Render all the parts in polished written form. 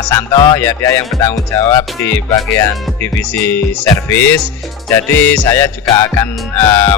Mas Santo, ya dia yang bertanggung jawab di bagian divisi servis. Jadi saya juga akan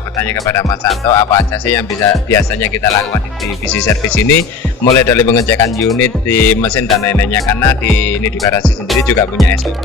bertanya kepada Mas Santo apa aja sih yang biasanya kita lakukan di divisi servis ini, mulai dari pengecekan unit di mesin dan lain-lainnya, karena di ini di garasi sendiri juga punya SOP.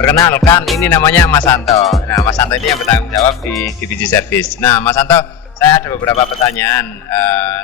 Perkenalkan, ini namanya Mas Santo. Nah, Mas Santo ini yang bertanggung jawab di divisi servis. Nah, Mas Santo, saya ada beberapa pertanyaan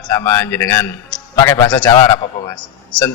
sama jenengan. Pakai bahasa Jawa apa Mas?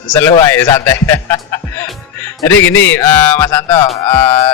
Seluai santai. Jadi gini, Mas Santo,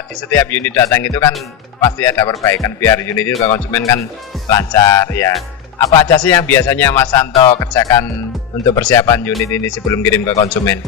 di setiap unit datang itu kan pasti ada perbaikan biar unit itu ke konsumen kan lancar ya. Apa aja sih yang biasanya Mas Santo kerjakan untuk persiapan unit ini sebelum kirim ke konsumen?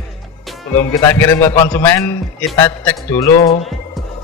Sebelum kita kirim ke konsumen, kita cek dulu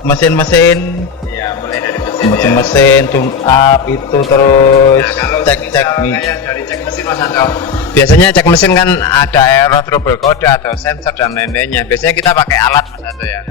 mesin-mesin. Ya, mulai dari mesin tune up itu, terus nah, cek nih. Dari cek mesin Mas Santo. Biasanya cek mesin kan ada error, trouble kode atau sensor dan lain-lainnya. Biasanya kita pakai alat Mas Santo ya.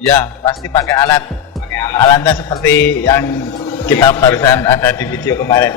Ya, pasti pakai alat. Alatnya seperti yang kita barusan ada di video kemarin.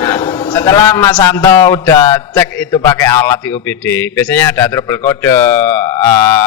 Nah, setelah Mas Santo udah cek itu pakai alat di OBD, biasanya ada trouble kode,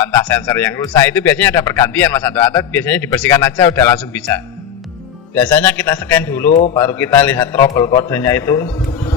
entah sensor yang rusak, itu biasanya ada pergantian Mas Santo, atau biasanya dibersihkan aja udah langsung bisa? Biasanya kita scan dulu, baru kita lihat trouble kodenya itu.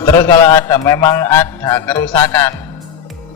Terus kalau memang ada kerusakan,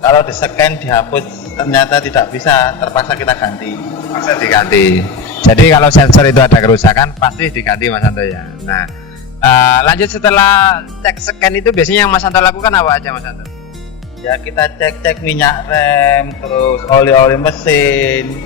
kalau di scan dihapus ternyata tidak bisa, terpaksa kita ganti. Pasti diganti. Jadi kalau sensor itu ada kerusakan pasti diganti Mas Santo ya. Nah, lanjut setelah cek scan itu biasanya yang Mas Santo lakukan apa aja Mas Santo? Ya, kita cek minyak rem, terus oli mesin,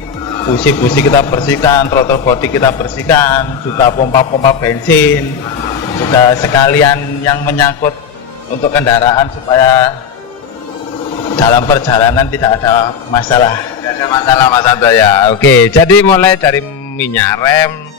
busi kita bersihkan, throttle body kita bersihkan, juga pompa bensin, juga sekalian yang menyangkut untuk kendaraan supaya dalam perjalanan tidak ada masalah. Tidak ada masalah Mas Santo ya. Oke, jadi mulai dari minyak rem,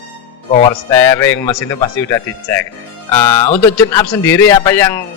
power steering, mesin itu pasti udah dicek. Untuk tune up sendiri apa yang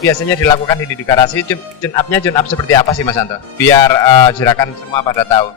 biasanya dilakukan di garasi? Tune up seperti apa sih Mas Santo? Biar juragan semua pada tahu.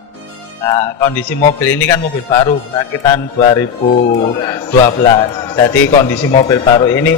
Nah, kondisi mobil ini kan mobil baru rakitan 2012. Jadi kondisi mobil baru ini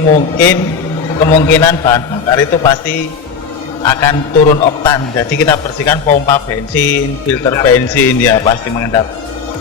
kemungkinan bahan bakar itu pasti akan turun oktan. Jadi kita bersihkan pompa bensin, filter bensin ya pasti mengendap.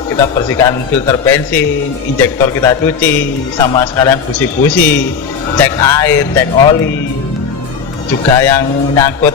Kita bersihkan filter bensin, injektor kita cuci, sama sekalian busi-busi, cek air, cek oli, juga yang menyangkut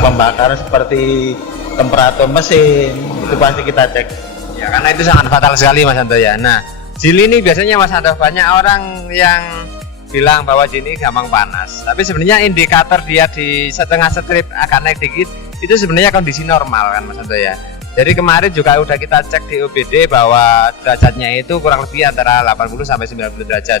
pembakaran seperti temperatur mesin, itu pasti kita cek. Ya, karena itu sangat fatal sekali Mas Santo ya. Nah, jili ini biasanya Mas Santo, banyak orang yang bilang bahwa jili gampang panas, tapi sebenarnya indikator dia di setengah strip agak naik dikit, itu sebenarnya kondisi normal kan Mas Santo ya. Jadi kemarin juga udah kita cek di OBD bahwa derajatnya itu kurang lebih antara 80 sampai 90 derajat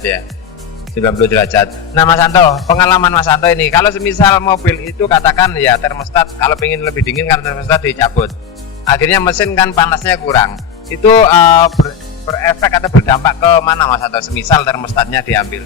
ya. 90 derajat. Nah Mas Santo, pengalaman Mas Santo ini, kalau semisal mobil itu katakan ya termostat, kalau pengen lebih dingin kan termostat dicabut, akhirnya mesin kan panasnya kurang, itu berefek atau berdampak ke mana Mas Santo semisal termostatnya diambil?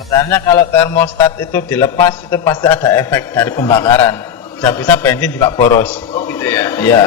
Sebenarnya kalau termostat itu dilepas itu pasti ada efek dari pembakaran, bisa-bisa bensin juga boros. Oh gitu ya? Iya.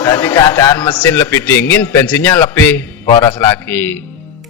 Berarti keadaan mesin lebih dingin, bensinnya lebih boros lagi.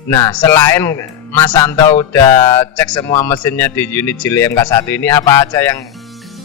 Nah, selain Mas Santo udah cek semua mesinnya di unit Geely MK1 ini, apa aja yang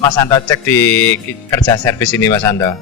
Mas Santo cek di kerja servis ini Mas Santo?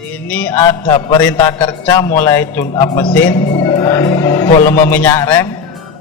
Ini ada perintah kerja mulai tune up mesin, volume minyak rem,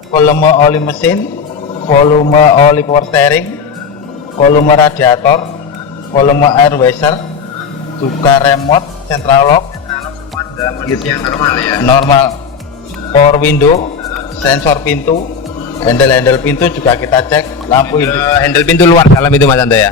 volume oli mesin, volume oli power steering, volume radiator, volume air washer, juga remote, central lock, semua dalam kondisi yang normal ya? Normal. Power window, sensor pintu, handle pintu juga kita cek, lampu handle pintu luar dalam itu Mas Santo ya?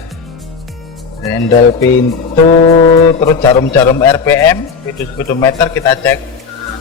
Handle pintu, terus jarum RPM, speedometer kita cek,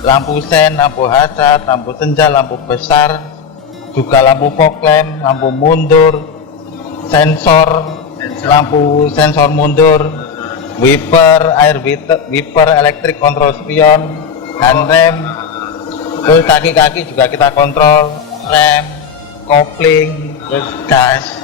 lampu sen, lampu hazard, lampu senja, lampu besar, juga lampu fog lamp, lampu mundur, lampu sensor mundur, wiper, wiper, electric control spion, handrem, terus kaki-kaki juga kita kontrol, rem, kopling, terus gas,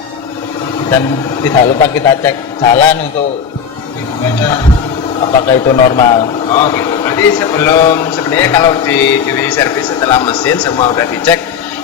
dan tidak lupa kita cek jalan untuk apakah itu normal. Oh gitu. Berarti sebenarnya kalau di divisi servis setelah mesin semua udah dicek,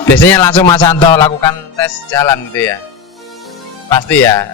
Biasanya langsung Mas Santo lakukan tes jalan gitu ya? Pasti ya.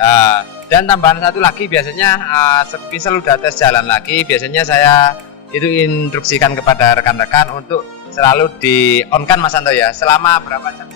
Dan tambahan satu lagi biasanya semisal udah tes jalan lagi, biasanya saya itu instruksikan kepada rekan-rekan untuk selalu di on kan Mas Santo ya. Selama berapa jam?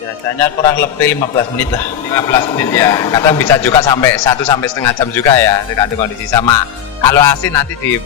Biasanya kurang lebih 15 menit lah. 15 menit ya. Kadang bisa juga sampai 1 sampai setengah jam juga ya, tergantung kondisi. Sama kalau AC nanti di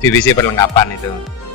divisi perlengkapan itu.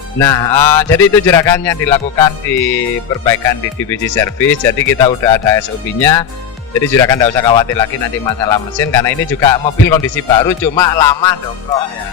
Nah, jadi itu juragan yang dilakukan di perbaikan di divisi servis. Jadi kita udah ada SOP-nya. Jadi juragan tidak usah khawatir lagi nanti masalah mesin, karena ini juga mobil kondisi baru, cuma lama dongkrok ya.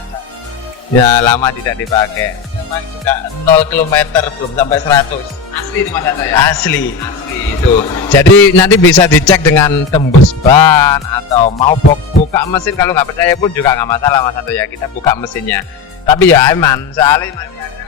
Ya, lama tidak dipakai. Memang juga 0 km belum sampai 100. Asli itu Mas Santo ya? Asli. Asli itu. Jadi nanti bisa dicek dengan tembus ban atau mau buka mesin, kalau nggak percaya pun juga nggak masalah Mas Santo ya. Kita buka mesinnya. Tapi ya aman, soalnya masih ada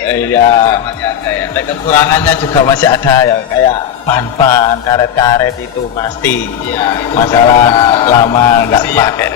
iya, masih ada ya. Kekurangannya juga masih ada ya, kayak ban-ban, karet-karet itu pasti. Iya, itu masalah lama nggak siap. pakai.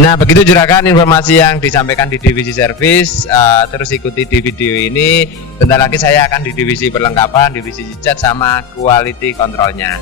Nah, begitu juragan informasi yang disampaikan di divisi servis. Terus ikuti di video ini. Bentar lagi saya akan di divisi perlengkapan, divisi cat sama quality controlnya.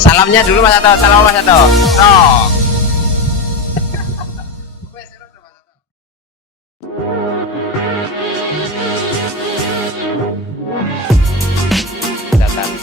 Salamnya dulu Mas Santo. Salam Mas Santo. No.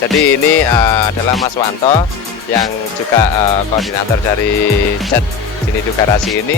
Jadi ini adalah Mas Wanto yang juga koordinator dari cat Jinido Garasi ini.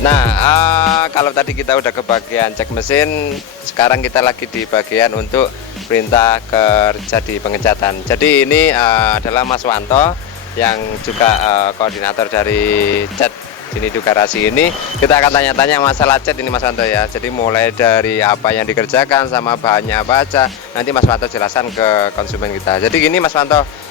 Nah, kalau tadi kita udah ke bagian cek mesin, sekarang kita lagi di bagian untuk perintah kerja di pengecatan. Jadi ini adalah Mas Wanto yang juga koordinator dari cat Jinido Garasi ini. Kita akan tanya-tanya masalah cat ini Mas Wanto ya. Jadi mulai dari apa yang dikerjakan sama bahannya apa aja, nanti Mas Wanto jelaskan ke konsumen kita. Jadi gini Mas Wanto,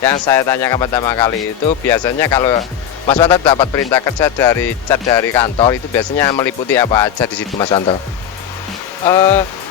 yang saya tanyakan pertama kali itu biasanya kalau Mas Wanto dapat perintah kerja dari cat dari kantor, itu biasanya meliputi apa aja di situ Mas Wanto?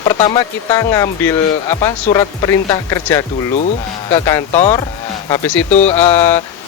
Pertama kita ngambil surat perintah kerja dulu ke kantor. Habis itu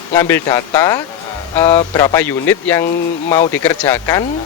ngambil data berapa unit yang mau dikerjakan,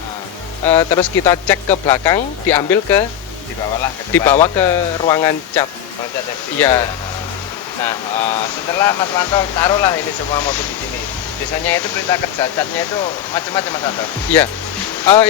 terus kita cek ke belakang, diambil ke dibawa ke ruangan cat. Iya. Nah, setelah Mas Wanto taruhlah ini semua mobil di sini, biasanya itu perintah kerja catnya itu macam-macam Mas Wanto? Iya.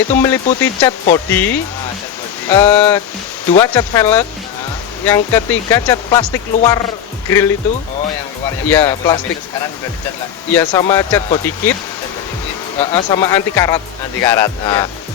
Itu meliputi cat body, Cat body. 2 cat velg, yang ketiga cat plastik luar grill itu. Oh, yang luarnya. Iya, plastik. Sekarang udah dicat lah. Iya, sama cat body kit, Cat body kit. sama anti karat. Anti karat.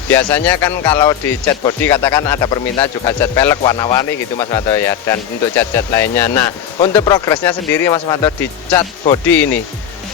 Biasanya kan kalau di cat body katakan ada permintaan juga cat velg warna-warni gitu Mas Wanto ya, dan untuk cat-cat lainnya. Nah, untuk progresnya sendiri Mas Wanto di cat body ini.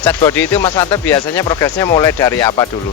Cat body itu Mas Wanto biasanya progresnya mulai dari apa dulu?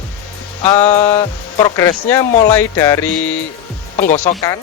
Progresnya mulai dari penggosokan.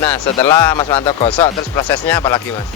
Nah, setelah Mas Wanto gosok, terus prosesnya apa lagi Mas?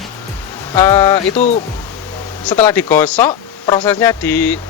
Itu setelah digosok, prosesnya di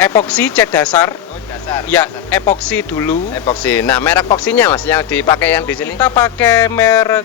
epoksi cat dasar. Oh, dasar. Ya, epoksi dulu. Epoksi. Nah, merek epoksinya Mas yang dipakai yang di sini? Kita pakai merek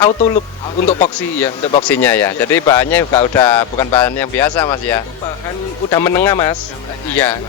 Autoloop untuk epoksi ya. Untuk epoksinya ya. Jadi bahannya juga udah bukan bahan yang biasa Mas ya. Itu bahan udah menengah Mas. Iya.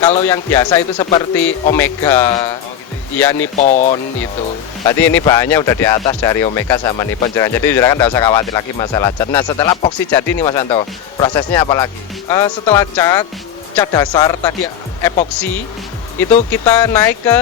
Kalau yang biasa itu seperti Omega, iya Nippon itu. Berarti ini bahannya udah di atas dari Omega sama Nippon. Jadi juragan nggak usah khawatir lagi masalah cat. Nah, setelah epoksi jadi nih Mas Wanto, prosesnya apa lagi? Setelah cat dasar tadi epoksi, itu kita naik ke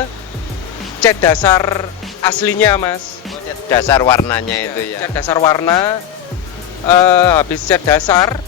cat dasar aslinya Mas. Oh, cat dasar warnanya itu ya. Cat dasar warna. Habis cat dasar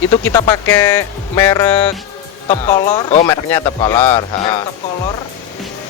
itu kita pakai merek Top Color. Oh, mereknya Top Color. Merek Top Color.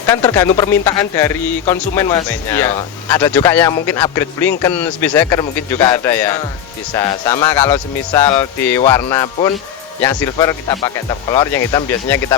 Kan tergantung permintaan dari konsumen Mas. Iya. Ada juga yang mungkin upgrade blinken, speedsaker mungkin juga ada ya. Bisa. Sama kalau semisal di warna pun yang silver kita pakai Top Color, yang hitam biasanya kita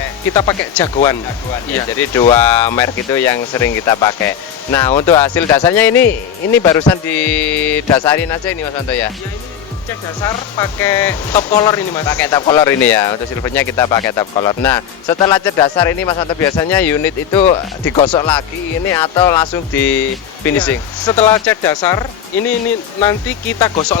pakai Jagoan. Iya. Jadi 2 merek itu yang sering kita pakai. Nah, untuk hasil dasarnya ini barusan didasarin aja ini Mas Wanto ya. Iya, ini cat dasar pakai Top Color ini Mas. Pakai Top Color ini ya. Untuk silvernya kita pakai Top Color. Nah, setelah cat dasar ini Mas Wanto biasanya unit itu digosok lagi ini atau langsung di finishing? Ya, setelah cat dasar ini nanti kita gosok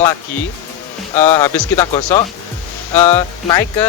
lagi. habis kita gosok naik ke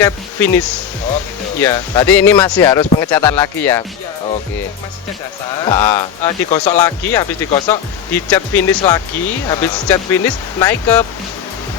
cat finish. Oh gitu. Iya. Berarti ini masih harus pengecatan lagi ya? Iya, Oke. masih cat dasar. Ah. Digosok lagi, habis digosok di cat finish lagi, habis cat finish naik ke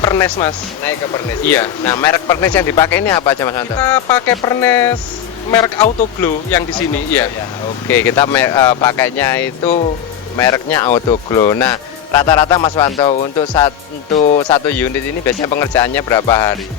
pernes Mas. Naik ke pernis. Iya. Nah, merek pernis yang dipakai ini apa aja Mas Wanto? Kita pakai pernes merek Autoglow yang di sini. Iya. Oke, kita pakainya itu mereknya Autoglow. Nah, rata-rata Mas Wanto untuk satu unit ini biasanya pengerjaannya berapa hari?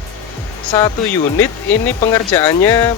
Satu unit ini pengerjaannya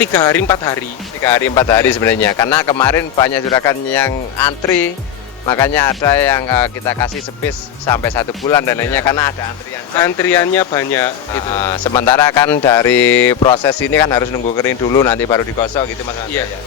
3 hari 4 hari. 3 hari 4 hari sebenarnya. Karena kemarin banyak juragan yang antri, makanya ada yang kita kasih space sampai 1 bulan dan lainnya karena ada antrian. Antriannya banyak gitu. Sementara kan dari proses ini kan harus nunggu kering dulu nanti baru digosok gitu Mas Wanto. Iya. Ya.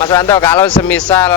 Mas Wanto, kalau semisal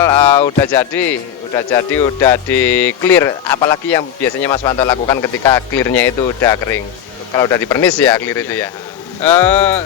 udah di clear, apalagi yang biasanya Mas Wanto lakukan ketika clearnya itu udah kering? Kalau udah dipernis ya clear itu ya.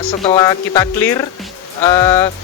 Setelah kita clear,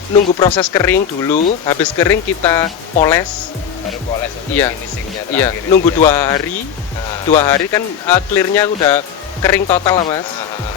nunggu proses kering dulu. Habis kering kita poles. Baru poles untuk Iya. finishingnya Iya. terakhir. Nunggu itu 2 ya. hari. 2 hari kan clearnya udah kering total lah Mas.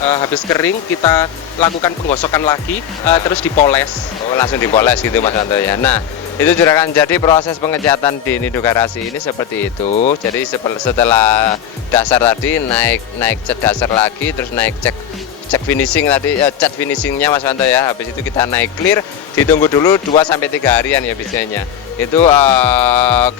Habis kering kita lakukan penggosokan lagi, terus dipoles. Oh, langsung dipoles gitu Mas Wanto ya. Nah, itu juragan, jadi proses pengecatan di Nido Garasi ini seperti itu. Jadi setelah dasar tadi naik cat dasar lagi, terus naik cek finishing tadi, cat finishingnya Mas Wanto ya. Habis itu kita naik clear, ditunggu dulu 2 sampai 3 harian ya biasanya. Itu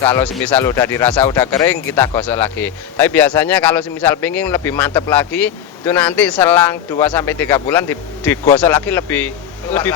kalau semisal udah dirasa udah kering kita gosok lagi. Tapi biasanya kalau semisal pingin lebih mantep lagi, itu nanti selang 2 sampai 3 bulan digosok lagi lebih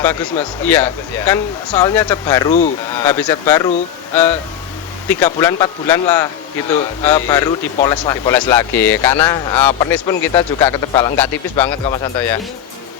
Bagus Mas. Iya. bagus ya. Kan soalnya cat baru. Habis cat baru 3 bulan 4 bulan lah gitu, baru dipoles lagi. Dipoles lagi. Karena pernis pun kita juga ketebalan nggak tipis banget kok Mas Wanto ya.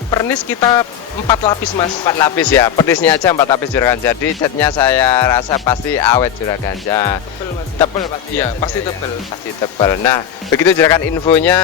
Pernis kita 4 lapis Mas. 4 lapis ya, pernisnya aja 4 lapis juragan. Jadi catnya saya rasa pasti awet juragan. Ya. Tebel Mas. Tebel pasti. Iya, ya, pasti catnya, tebel. ya. Pasti tebel. Nah, begitu juragan infonya.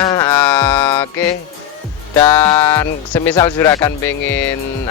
Oke. Dan semisal juragan pengen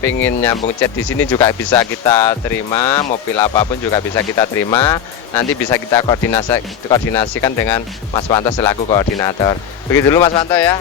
pengen nyambung cat di sini juga bisa kita terima, mobil apapun juga bisa kita terima. Nanti bisa kita koordinasikan dengan Mas Wanto selaku koordinator. Begitu dulu Mas Wanto ya.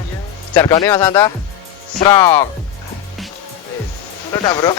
Jargonnya Mas Wanto. Srok. Udah bro.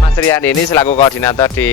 Mas Rian ini selaku koordinator di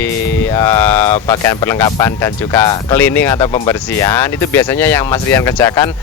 bagian perlengkapan dan juga cleaning atau pembersihan, itu biasanya yang Mas Rian kerjakan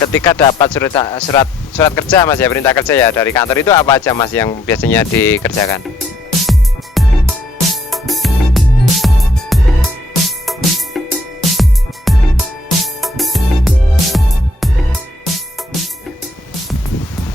ketika dapat surat kerja Mas ya, perintah kerja ya dari kantor, itu apa aja Mas yang biasanya dikerjakan?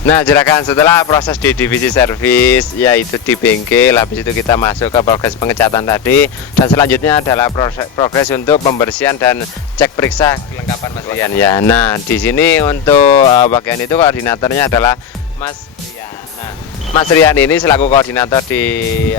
Nah juragan, setelah proses di divisi servis yaitu di bengkel, habis itu kita masuk ke progres pengecatan tadi, dan selanjutnya adalah progres untuk pembersihan dan cek periksa kelengkapan Mas Rian ya. Nah di sini untuk bagian itu koordinatornya adalah Mas Rian. Nah, Mas Rian ini selaku koordinator di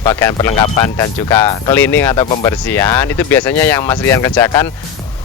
bagian perlengkapan dan juga cleaning atau pembersihan, itu biasanya yang Mas Rian kerjakan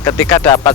ketika dapat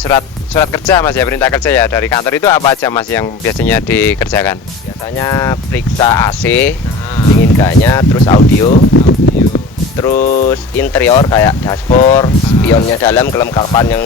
surat kerja Mas ya, perintah kerja ya dari kantor, itu apa aja Mas yang biasanya dikerjakan? Biasanya periksa AC, dingin gaknya, terus audio, terus interior kayak dashboard, spionnya dalam, kelengkapan yang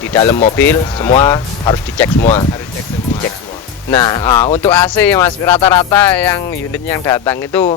di dalam mobil, semua harus dicek semua. Dicek semua. Nah untuk AC Mas, rata-rata yang unit yang datang itu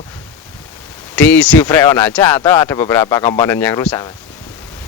diisi freon aja atau ada beberapa komponen yang rusak Mas?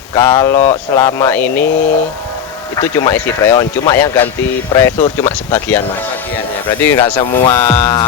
Kalau selama ini itu cuma isi freon, cuma yang ganti pressure cuma sebagian Mas. Sebagian ya, berarti nggak semua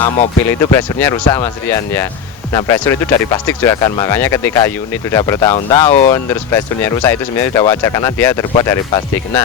mobil itu pressurnya rusak Mas Rian ya. Nah pressure itu dari plastik juga kan, makanya ketika unit udah bertahun-tahun terus pressurnya rusak itu sebenarnya sudah wajar karena dia terbuat dari plastik. Nah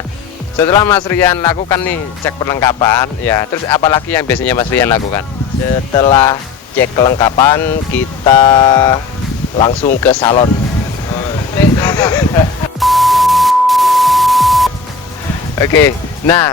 setelah Mas Rian lakukan nih cek perlengkapan ya, terus apalagi yang biasanya Mas Rian lakukan? Setelah cek kelengkapan kita langsung ke salon. Oke, nah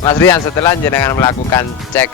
Mas Rian, setelah jenengan melakukan cek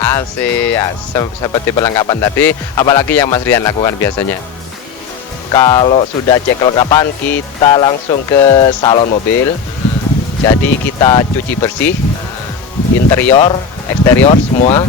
AC ya, seperti perlengkapan tadi, apalagi yang Mas Rian lakukan biasanya? kalau sudah cek kelengkapan kita langsung ke salon mobil. Jadi kita cuci bersih interior, eksterior semua.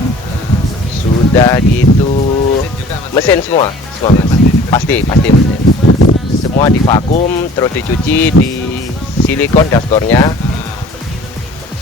Sudah gitu mesin semua Mas. Pasti mesin. Semua divakum terus dicuci di silikon dashboardnya.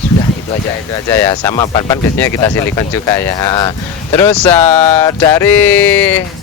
Sudah itu aja ya, sama ban-ban biasanya kita silikon juga ya. Terus dari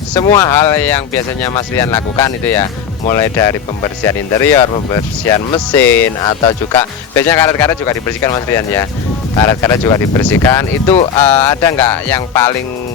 semua hal yang biasanya Mas Rian lakukan itu ya, mulai dari pembersihan interior, pembersihan mesin, atau juga biasanya karet-karet juga dibersihkan Mas Rian ya. Karet-karet juga dibersihkan. Itu ada nggak yang paling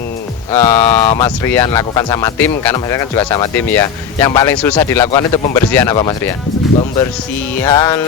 Mas Rian lakukan sama tim? Karena Mas Rian kan juga sama tim ya. Yang paling susah dilakukan itu pembersihan apa Mas Rian? Pembersihan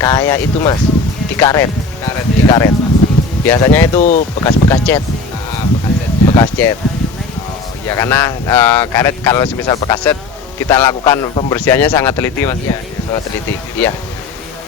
kayak itu Mas, di karet. Biasanya itu bekas-bekas cat. Bekas cat. Oh ya, karena karet kalau semisal bekas cat kita lakukan pembersihannya sangat teliti Mas ya. Sangat teliti. Iya.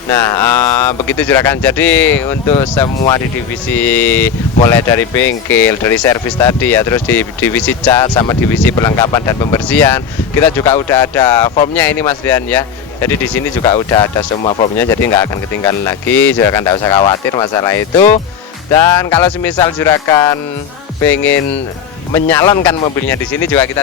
Nah, begitu juragan. Jadi untuk semua di divisi, mulai dari bengkel, dari servis tadi ya, terus di divisi cat sama divisi perlengkapan dan pembersihan, kita juga udah ada formnya ini Mas Rian ya. Jadi di sini juga udah ada semua formnya, jadi nggak akan ketinggalan lagi. Juragan nggak usah khawatir masalah itu. Dan kalau semisal juragan pengen menyalonkan mobilnya di sini juga kita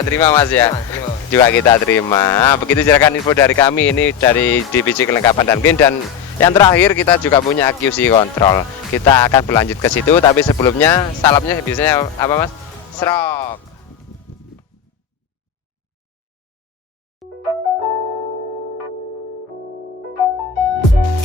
terima Mas ya. Juga kita terima. Begitu juragan info dari kami ini dari divisi kelengkapan dan clean. Dan yang terakhir kita juga punya QC control. Kita akan berlanjut ke situ, tapi sebelumnya salamnya biasanya apa Mas? Serok.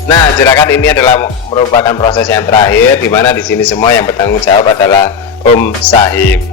Nah, juragan, ini adalah merupakan proses yang terakhir, di mana di sini semua yang bertanggung jawab adalah Om Sahim.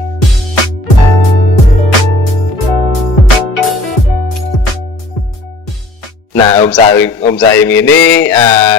Nah, Om Sahim ini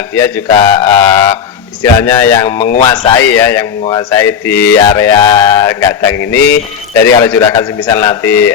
dia juga istilahnya yang menguasai ya, yang menguasai di area Gadang ini. Jadi kalau juragan misal nanti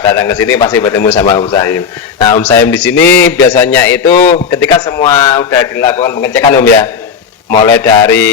datang ke sini pasti bertemu sama Om Sahim. Nah, Om Sahim di sini biasanya itu ketika semua udah dilakukan pengecekan Om ya, mulai dari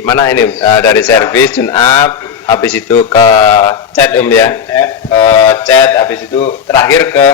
mana ini, dari servis, tune up, habis itu ke cat Om ya, cat, habis itu terakhir ke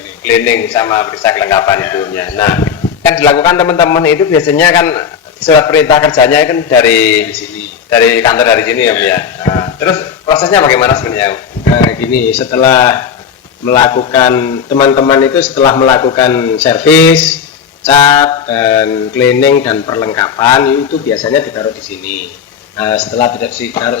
cleaning sama periksa kelengkapan itu ya. Nah, kan dilakukan teman-teman itu biasanya kan surat perintah kerjanya kan dari kantor dari sini Om ya. Nah, terus prosesnya bagaimana sebenarnya Om? Nah, gini, setelah melakukan setelah melakukan servis, cat, dan cleaning dan perlengkapan itu biasanya ditaruh di sini. Nah, setelah tidak ditaruh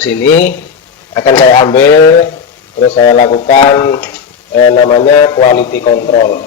sini akan saya ambil, terus saya lakukan namanya quality control.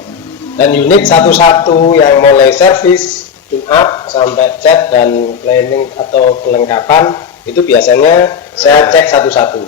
Dan unit satu-satu yang mulai servis, tune up sampai cat dan cleaning atau kelengkapan itu biasanya saya cek satu-satu.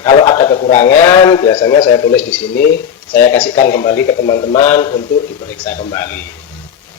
Kalau ada kekurangan biasanya saya tulis di sini, saya kasihkan kembali ke teman-teman untuk diperiksa kembali.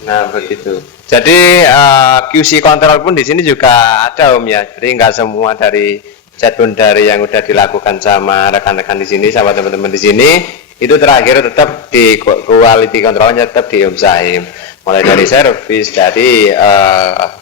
Nah, begitu. Jadi QC control pun di sini juga ada Om ya. Jadi nggak semua dari cat pun dari yang udah dilakukan sama rekan-rekan di sini, sama teman-teman di sini, itu terakhir tetap di quality controlnya tetap di Om Sahim. Mulai dari servis, dari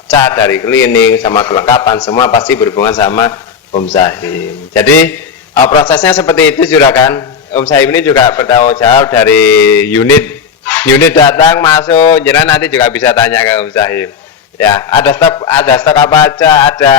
cat, dari cleaning, sama kelengkapan, semua pasti berhubungan sama Om Sahim. Jadi prosesnya seperti itu juragan. Om Sahim ini juga bertanggung jawab dari unit datang masuk, jadi nanti juga bisa tanya ke Om Sahim. Ya, ada stok apa aja, ada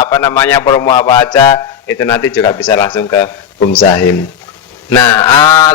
apa namanya promo apa aja, itu nanti juga bisa langsung ke Om Sahim. Nah,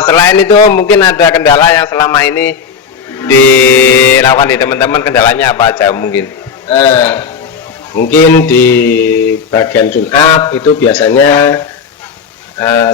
selain itu mungkin ada kendala yang selama ini dilakukan di teman-teman, kendalanya apa aja mungkin? Mungkin di bagian tune up itu biasanya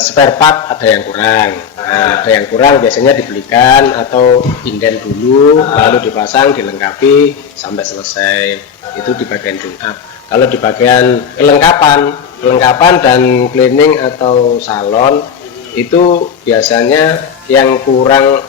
spare part ada yang kurang. Ada yang kurang biasanya dibelikan atau inden dulu, lalu dipasang, dilengkapi sampai selesai. Itu di bagian tune up. Kalau di bagian kelengkapan dan cleaning atau salon itu biasanya yang kurang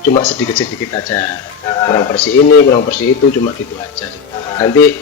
cuma sedikit-sedikit aja. Kurang bersih ini, kurang bersih itu, cuma gitu aja. Nanti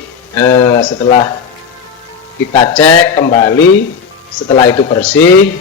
setelah kita cek kembali, setelah itu bersih,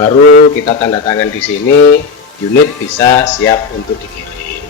baru kita tanda tangan di sini, unit bisa siap untuk dikirim.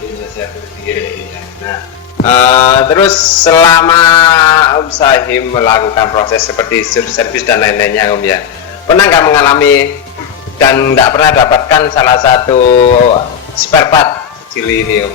Nah, terus selama Om Sahim melakukan proses seperti servis dan lain-lainnya Om ya, pernah nggak mengalami dan nggak pernah dapatkan salah satu spare part Geely ini Om?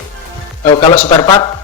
Oh, kalau spare part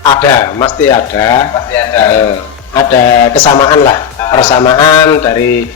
ada, pasti ada. Pasti ada. Ada kesamaan lah, persamaan dari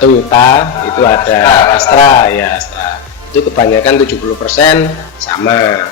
Toyota itu ada Astra ya, Astra. Itu kebanyakan 70% sama.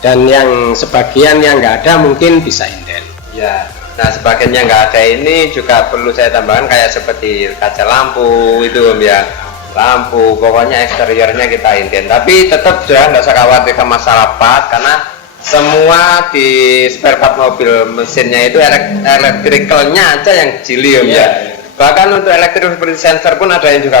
Dan yang sebagian yang nggak ada mungkin bisa inden. Ya. Nah, sebagian yang nggak ada ini juga perlu saya tambahkan kayak seperti kaca lampu itu Om ya. Lampu, pokoknya eksteriornya kita inden. Tapi tetap jangan nggak usah khawatirkan masalah part karena semua di spare part mobil mesinnya itu elektrikalnya aja yang Geely Om ya. Bahkan untuk elektrik seperti sensor pun ada yang juga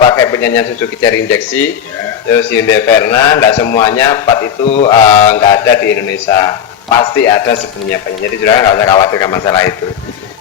pakai punyanya Suzuki Cherry injeksi. Terus Hyundai Verna, nggak semuanya part itu nggak ada di Indonesia. Pasti ada sebenarnya Pak. Jadi juga nggak usah khawatirkan masalah itu.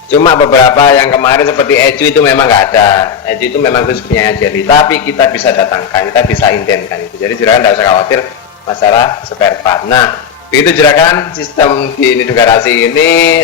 Cuma beberapa yang kemarin seperti Eju itu memang nggak ada. Eju itu memang itu punya Geely, tapi kita bisa datangkan, kita bisa indenkan itu. Jadi juga nggak usah khawatir masalah spare part. Nah, begitu juragan sistem di Nido Garasi ini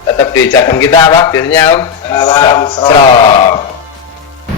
tetap di jargon kita apa biasanya Om? Salam Serok.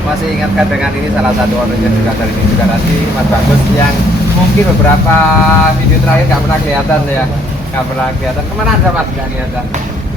Masih ingatkan dengan ini salah satu ownernya juga dari Nido Garasi, Mas Bagus, yang mungkin beberapa video terakhir nggak pernah kelihatan ya, nggak pernah kelihatan. Kemana ada Mas? Nggak kelihatan.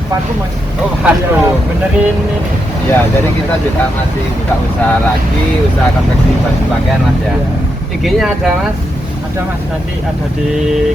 Vakum Mas. Oh, vakum. Benerin ini. Ya, jadi kita juga masih buka usaha lagi, usaha konveksi baju pakaian Mas ya. IG-nya ada Mas? Ada Mas, nanti ada di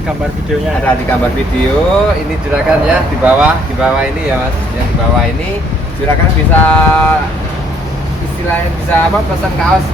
gambar videonya. Ada di gambar video. Ini juragan ya di bawah ini ya Mas. Yang di bawah ini juragan bisa istilahnya bisa apa pesan kaos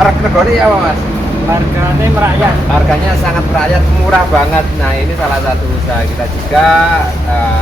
regane ya Mas. Harganya merakyat. Harganya sangat merakyat, murah banget. Nah, ini salah satu usaha kita juga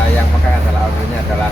yang megang adalah ownernya adalah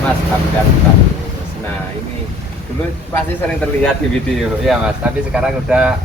Mas Abdan Bagus. Nah, ini dulu pasti sering terlihat di video ya Mas, tapi sekarang udah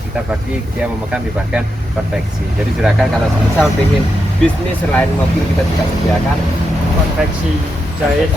kita bagi dia memegang di bagian konveksi. Jadi silakan kalau misal ingin bisnis selain mobil kita juga sediakan Konveksi jahit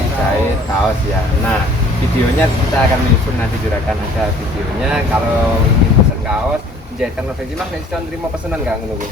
kaos ya. Nah, videonya kita akan menyusun nanti juragan ada videonya. Kalau ingin pesan kaos menjahitkan konveksi Mas bisa terima pesanan nggak menunggu?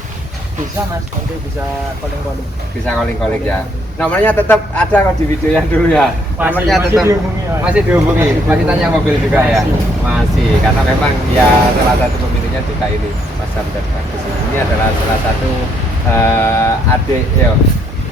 bisa Mas, nanti bisa calling-calling. Bisa calling ya. Nomornya tetap ada kalau di video yang dulu ya. Nomornya Masih tetap dihubungi, Mas. masih dihubungi. Masih tanya mobil juga ya. Masih karena memang ya salah satu pemiliknya juga ini Mas Abdan Bagus. Ini adalah salah satu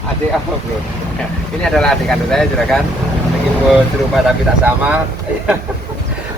adik apa bro? Ini adalah adik kandung saya juragan. Lagi mau serupa tapi tak sama.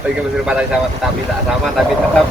Lagi serupa tapi tak sama, tapi tetap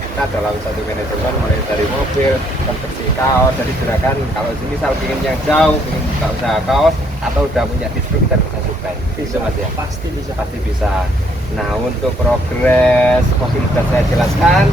kita dalam satu manajemen mulai dari mobil, konveksi kaos. Jadi juragan kalau sini misal ingin yang jauh, ingin buka usaha kaos atau udah punya distro kita bisa supply. Bisa Mas ya? Pasti bisa. Pasti bisa. Nah, untuk progres mobil sudah saya jelaskan.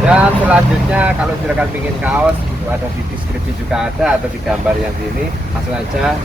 Dan selanjutnya kalau juragan ingin kaos itu ada di deskripsi juga ada atau di gambar yang sini, langsung aja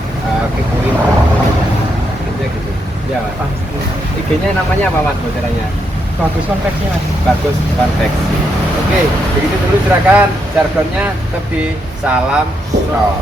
kepoin. Gitu. Ya Mas. IG-nya namanya apa Mas bocorannya? Bagus konveksi Mas. Bagus konveksi. Oke, begitu dulu silakan jargonnya tetap di Salam Serok.